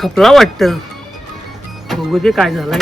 खपला वाटतं. बघू दे काय झालंय.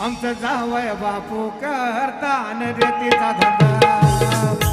आमचं जावय बापू करता रेतीचा धंदा.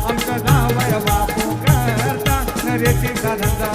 आमचं जावय बापू करता रेतीचा धंदा.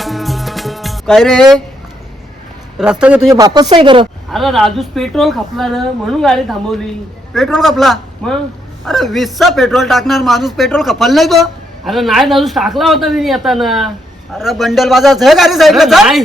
काय रे रस्ता घे तुझ्या बापच आहे कर. अरे राजूस पेट्रोल खपला रे म्हणून गाडी थांबवली. पेट्रोल कपला. मग अरे 20चा पेट्रोल टाकणार माणूस पेट्रोल कपल नाही तो. अरे नाही राजूस टाकला होता मी येताना. अरे बंडल बाजार आहे गाडी साईडला अरे चल. नाही.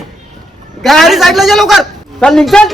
गाडी साईडला जा लवकर. चल निघ चल.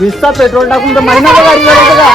20चा पेट्रोल टाकून तर महिनाभर गाडी चालवतो का.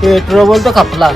पेट्रोल तर खपला.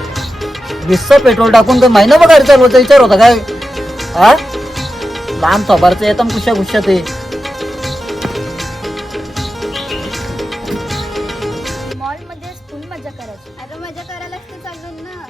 20चा पेट्रोल टाकून तर महिनाभर गाडी चालवायचा विचार होता काय. हा लांब सबारचं येतं कुशा कुशा ते. मॉल मध्ये फुल मजा करायची. अरे मजा करायलाच ते चालू ना.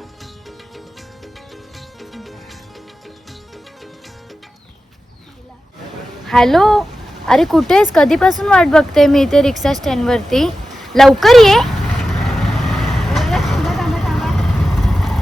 हॅलो, अरे कुठेस? कधीपासून वाट बघते मी इथे रिक्षा स्टँड वरती. लवकर ये.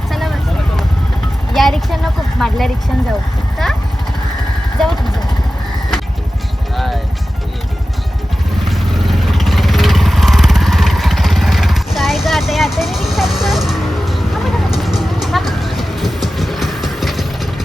चला बस. या रिक्षा नको, मागल्या रिक्षाने जाऊ. जाऊ तुमचं. काय ग आता या रिक्षाचं.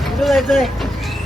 कुठे जायचंय?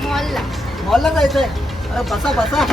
मॉलला. मॉलला जायचंय. अरे बसा बसा.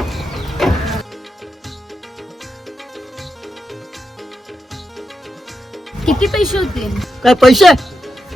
किती पैसे होतील? काय पैसे?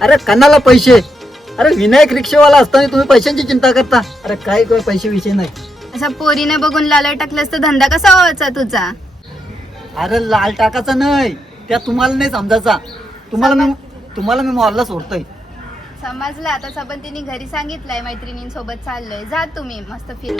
अरे कणाला पैसे. अरे विनायक रिक्षावाला असताना तुम्ही पैशांची चिंता करता. अरे काय काय पैसे विषय नाही. असा पोरीने बघून लाल टाकलंस तर धंदा कसा व्हायचा तुझा? अरे लाल टाकाचा नाही, त्या तुम्हाला नाही समजायचा. तुम्हाला मी मॉलला सोडतोय. समजलं. आता सबन तिने घरी सांगितलंय मैत्रिणींसोबत चाललोय. जा तुम्ही मस्त फिरून.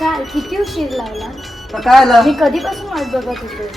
काय किती उशीर लावला? तर काय आलं? मी कधीपासून वाट बघत होते.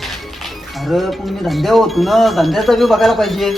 अरे पण मी धंद्यावर होतो ना, धंद्याचा व्यू बघायला पाहिजे.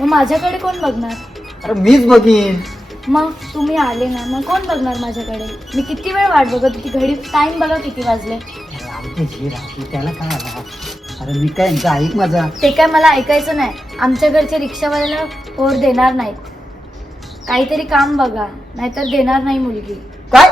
मग माझ्याकडे कोण बघणार? अरे मीच बघीन. मग तुम्ही आले ना, मग कोण बघणार माझ्याकडे? मी किती वेळ वाट बघत होती. घडी टाइम बघा किती वाजले. त्याला काय आला? अरे मी काय यांचं ऐक माझा. ते काय मला ऐकायचं नाही. आमच्या घरचे रिक्षावाल्याला पोर देणार नाहीत. काहीतरी काम बघा, नाहीतर देणार नाही मुलगी. काय?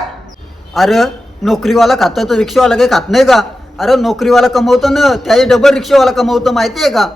अरे नोकरीवाला खातं तर रिक्षावाला काही खात नाही का? अरे नोकरीवाला कमवतो ना, त्याचे डबल रिक्षावाला कमवतो माहितीये का?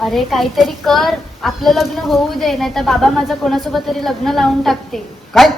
अरे काहीतरी कर. आपलं लग्न होऊ दे, नाही तर बाबा माझं कोणासोबत तरी लग्न लावून टाकते. काय?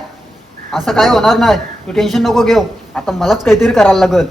असं काय होणार नाही. तू टेन्शन नको घेऊ. आता मलाच काहीतरी करायला लागल.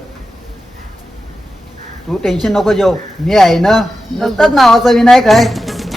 तू टेन्शन नको घेऊ. मी आहे ना. नसतात नावाचा विनायक आहे.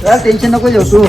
जरा टेन्शन नको घेऊ तू.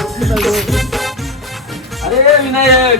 अरे विनायक,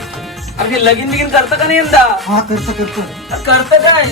अरे लगीन बिगीन करतं का नाही यंदा? हा करतो. करतं काय?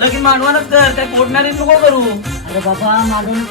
लगीन मांडवानच कर. काय पोटणारी नको करू. अरे बाबा मागूनच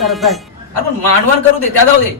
करत आहे. अरे पण मांडवान करू दे, त्या जाऊ दे.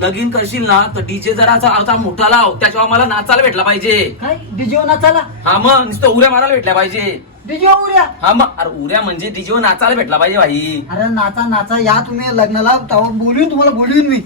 लगीन करशील ना तर डीजे जरा आता मोठा लाव. त्याच्यावर मला नाचायला भेटला पाहिजे. काय डीजे नाचाला? हा मग नुसतं उऱ्या मारायला भेटल्या पाहिजे. डीजे उऱ्या? हा मग अरे उऱ्या म्हणजे डीजे नाचायला भेटला पाहिजे भाई. अरे नाचा या तुम्ही लग्नाला. तुम्हाला बोलवीन मी.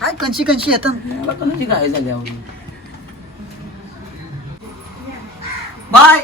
काय कंची येतात. मला कोणाची काय झाली आवडी. बाय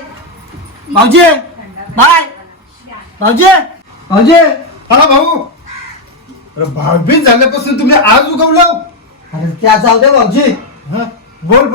भाऊजी. हा भाऊ. अरे भाऊबीज झाल्यापासून तुम्ही आज उगवलं. अरे त्या जाऊ दे भाऊजी. हा, बोल.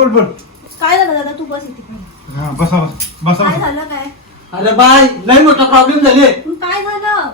काय झालं दादा? तू बस इथे. हा, बसा. काय झालं? काय अरे बाय लय मोठा प्रॉब्लेम झाले. काय झालं?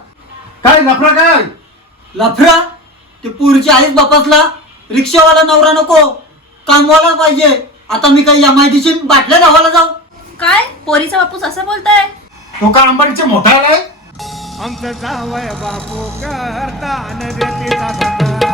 काय लफडा काय? लफरा? ते पुरीची आईच बापासला. रिक्षावाला नवरा नको, कामवाला पाहिजे. आता मी काही MIDC बाटल्या धावायला जाऊ? काय पोरीचा बापूस असं बोलताय? तो का अंबाडीचे मोठा आलाय? आमचं जावय बापू करता रेतीचा धंदा.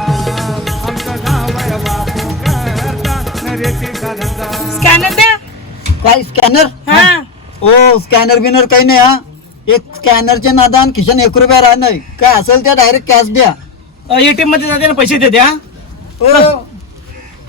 आमचं जावय बापू करता रेतीचा धंदा. स्कॅनर द्या. काय स्कॅनर? ओ स्कॅनर बिनर काही नाही. हा एक स्कॅनरचे नादान खिशान 1 रुपया राह नाही. काय असेल त्या डायरेक्ट कॅश द्या. ATM मध्ये जाते ना पैसे दे द्या. हो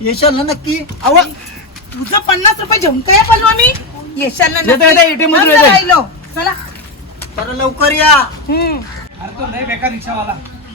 येशाल ना नक्की. तुझं 50 रुपये घेऊन काय पाहिलो आम्ही. येशाल ना येतो, नक्की? येतो, ATM मधून थांब येतो. जरा, आईलो. चला तर लवकर या. अरे तो लय बेकार रिक्षावाला,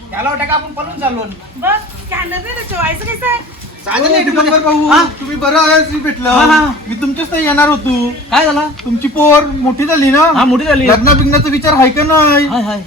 त्याला वाटतं का आपण पळून चाललो. बघ स्कॅनर नाही त्याचं व्हायचं कसं आहे दिगंबर भाऊ, तुम्ही बरं आहे भेटलं. मी तुमच्याच नाही येणार होतो. काय झालं? तुमची पोर मोठी झाली ना. हा, मोठी झाली. लग्न बिग्नाचा विचार आहे का नाही?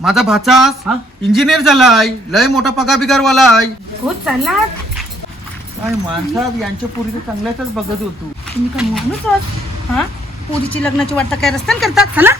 माझा भाचा इंजिनियर झालाय, लय मोठा पगार बिगारवाला आहे. हो चला काय माणसात यांच्या पोरीचं चांगल्याच बघत होतो. तुम्ही का माणूस आहात हा पोरीची लग्नाची वार्ता काय रस्त्यान करतात चला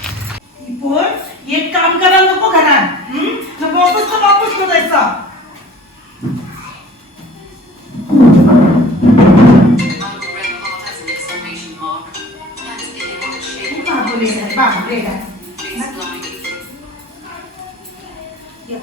पण एक काम करायला नको घरात वापस शोधायचा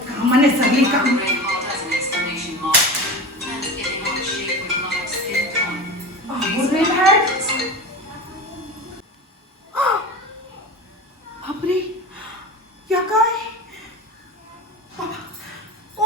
कामाने सगळी काम बापरे या काय ओ ओ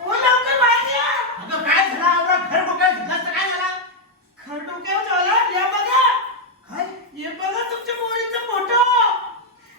ओ लवकर बाहेर या अगं काय झालं घर डोक्यात काय झालं घर डोक्यावर झालं या बघा काय हे बघा तुमच्या पोरीचा फोटो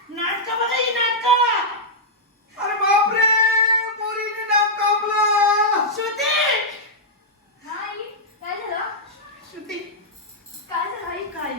नाटक बघा ही नाटक अरे बापरे पोरीने नाक कापलं श्रुती काय झालं? श्रुती काय झालं आई? काय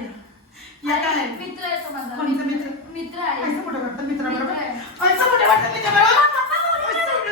या काय मित्र आहे तो माझा. कोणता मित्र? मित्र आहे. ऐसा मोठं वाटतं मित्राबरोबर मित्र आहे. ऐसा मोठं वाटतं मित्राबरोबर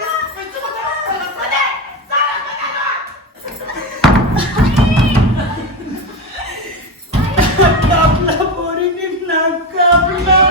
आपल्या पोरीने नाक कापलं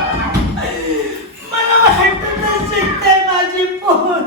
मला वाटत नाही शिकते माझी पोर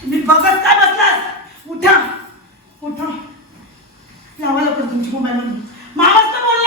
तुम्ही बघत काय बसलात उठा उठा लावा लवकर तुमच्या मोबाईल मधून मामाच फोन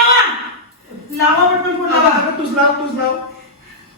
लावा पटकन फोन लावा तूच लाव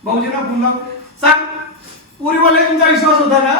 भाऊजीला फोन लाव. सांग, पोरीवाला तुमचा विश्वास होता ना?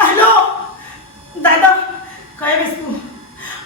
हॅलो दादा काय बेस तू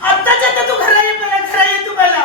आत्ताच आता तू घरा ये मला घरा ये तू मला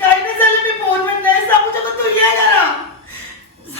काय नाही झालं मी फोन मध्ये नाही सांगू शकत तू ये घरा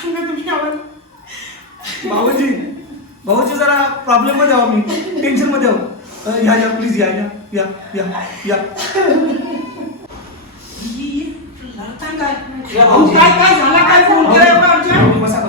सांगा तुम्ही आम्हाला भाऊजी जरा प्रॉब्लेम मध्ये आहो, मी टेन्शन मध्ये आहो. या प्लीज या. काय झाला काय फोन केला एवढा अर्जंट बसा.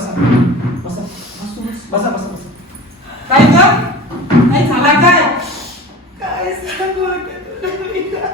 काय काय झाला काय सांगू आता तुला मी काय?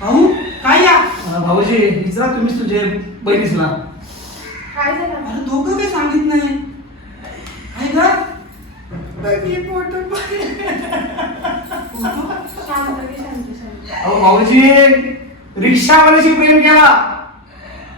भाऊ काय या भाऊजी विचारा तुम्हीच तुझे बहिणीसला. काय झालं? अरे दोघं काही सांगित नाही काय ग बघी फोटो शांत. अहो भाऊजी, रिक्षावाल्याशी प्रेम केला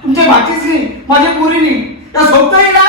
तुमच्या भाचीची, माझ्या पोरीनी. त्या सोबत आहे ना.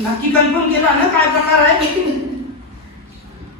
नक्की कन्फर्म केला ना काय प्रकार आहे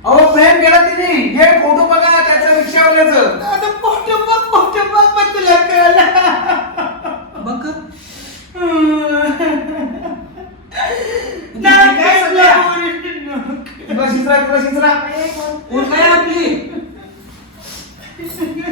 अहो प्रेम केला तिने. हे फोटो बघा त्याच्या रिक्षावाल्याचं. आता फोटो बघ पण तुला कळलं बघ नाही काय तुला शिजरा. कोण काय आपली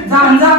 जा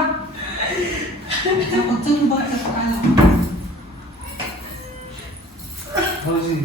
भाऊजी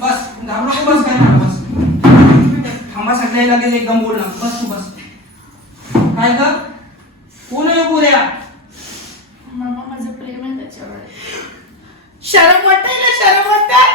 बस घाबरू नको बस काय ना बस थांबा सगळ्या लगेच एकदम बोल ना बस तू बस काय ग कोण आहे पुऱ्या मामा माझं प्रेम आहे त्याच्यावर. शरम वाटतंय ना शरम वाटतंय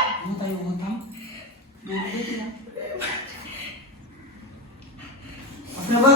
आपलं बघ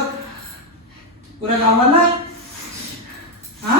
पुऱ्या गावाला हा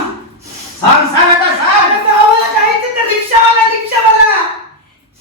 सांग आता सांग. अरे गावाला जायचं तर रिक्षावाला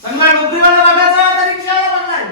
चांगला नोकरीवाला बघायचा आता रिक्षावाला बघणार.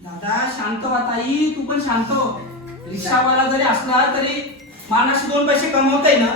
दादा शांत व्हा ताई तू पण शांत हो रिक्षावाला जरी असला तरी मानाशी दोन पैसे कमवता ना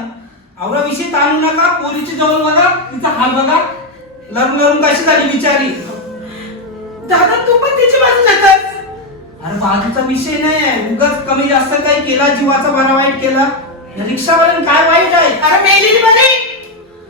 आवडा विषय ताणू नका पोरीची जवळ बघा तिचा हाल बघा लरून कशी झाली बिचारी दादा तू पण तिची बाजू जातात अरे बाजूचा विषय नाही उगाच कमी जास्त काही केला जीवाचा बरा वाईट केला रिक्षावाल्याने काय वाईट आहे अरे मेलेली बरी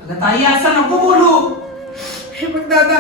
अगं ताई असं नको बोलू हे बघ दादा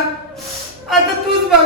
आता तूच बघ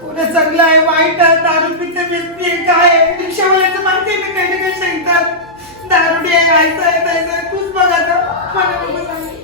पुढे चांगलं आहे वाईट आहे दारू पिते व्यक्ती आहे काय आहे रिक्षावाल्याचं माहिती आहे ना काही ना काही सांगतात दारुडी आहे गायचं आहे त्याचं आहे. तूच बघ आता मला नको सांगू.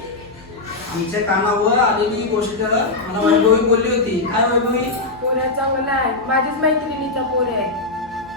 आमच्या कानावर आलेली गोष्ट मला वैभवी बोलली होती. काय वैभवी? पोऱ्या चांगला आहे माझीच मैत्रिणीचा पोरे आहे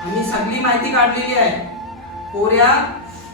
आम्ही सगळी माहिती काढलेली आहे. पोऱ्या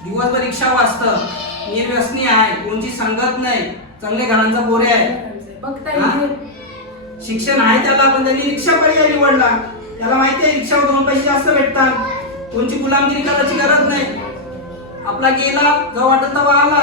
दिवसभर रिक्षा वाचतं, निर्व्यसनी आहे, कोणची संगत नाही, चांगल्या घरांचा पोरे आहे. बघता हा? येईल शिक्षण आहे त्याला, पण त्यांनी रिक्षा पर्याय निवडला. त्याला माहिती आहे रिक्षावर 2 पैसे जास्त भेटतात, कोणची गुलामगिरी करायची गरज नाही. आपला गेला जो वाटत तेव्हा आला.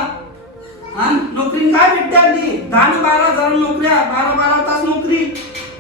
हा नोकरी काय भेटते आपली 10 आणि 12 हजार नोकऱ्या, 12 तास नोकरी.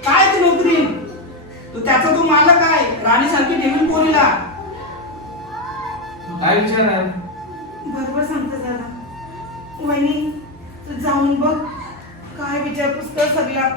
काय ती नोकरी? तू मालक आहे, राणीसारखी ठेवील पोरीला. काय विचार आहे? बरोबर सांगता जरा वहिनी तू जाऊन बघ काय विचारपूस कर सगळा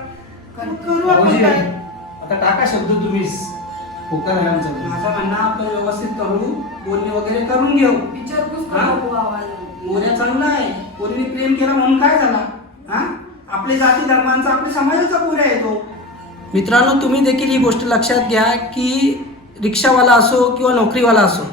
करू आपण भाऊजी, काय आता टाका शब्द तुम्हीच होकार आहे आमचा. माझं म्हणणं आपण व्यवस्थित करू, बोलणी वगैरे करून घेऊ. विचारपूस हा? करू आवाज मोऱ्या चांगला आहे, पोरीने प्रेम केला म्हणून काय झाला? हा आपले जाती धर्मांचा आपल्या समाजाचा पोऱ्या येतो. मित्रांनो, तुम्ही देखील ही गोष्ट लक्षात घ्या की रिक्षावाला असो किंवा नोकरीवाला असो,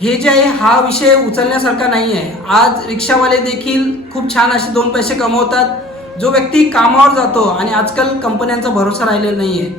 हे जे आहे हा विषय उचलण्यासारखा नाही आहे. आज रिक्षावाले देखील खूप छान असे 2 पैसे कमवतात. जो व्यक्ती कामावर जातो आणि आजकाल कंपन्यांचा भरोसा राहिलेला नाही आहे.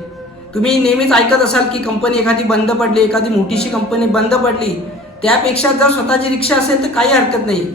तुम्ही नेहमीच ऐकत असाल की कंपनी एखादी बंद पडली, एखादी मोठीशी कंपनी बंद पडली, त्यापेक्षा जर स्वतःची रिक्षा असेल तर काही हरकत नाही.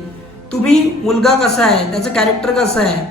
तुम्ही मुलगा कसा आहे, त्याचं कॅरेक्टर कसं आहे,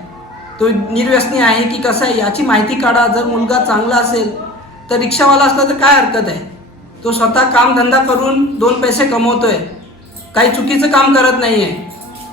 तो निर्व्यसनी आहे की कसा आहे याची माहिती काढा. जर मुलगा चांगला असेल तर रिक्षावाला असला तर काय हरकत आहे. तो स्वतः कामधंदा करून 2 पैसे कमवतोय, काही चुकीचं काम करत नाही आहे.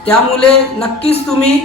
त्यामुळे नक्कीच तुम्ही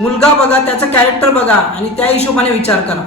मुलगा बघा, त्याचं कॅरेक्टर बघा आणि त्या हिशोबाने विचार करा.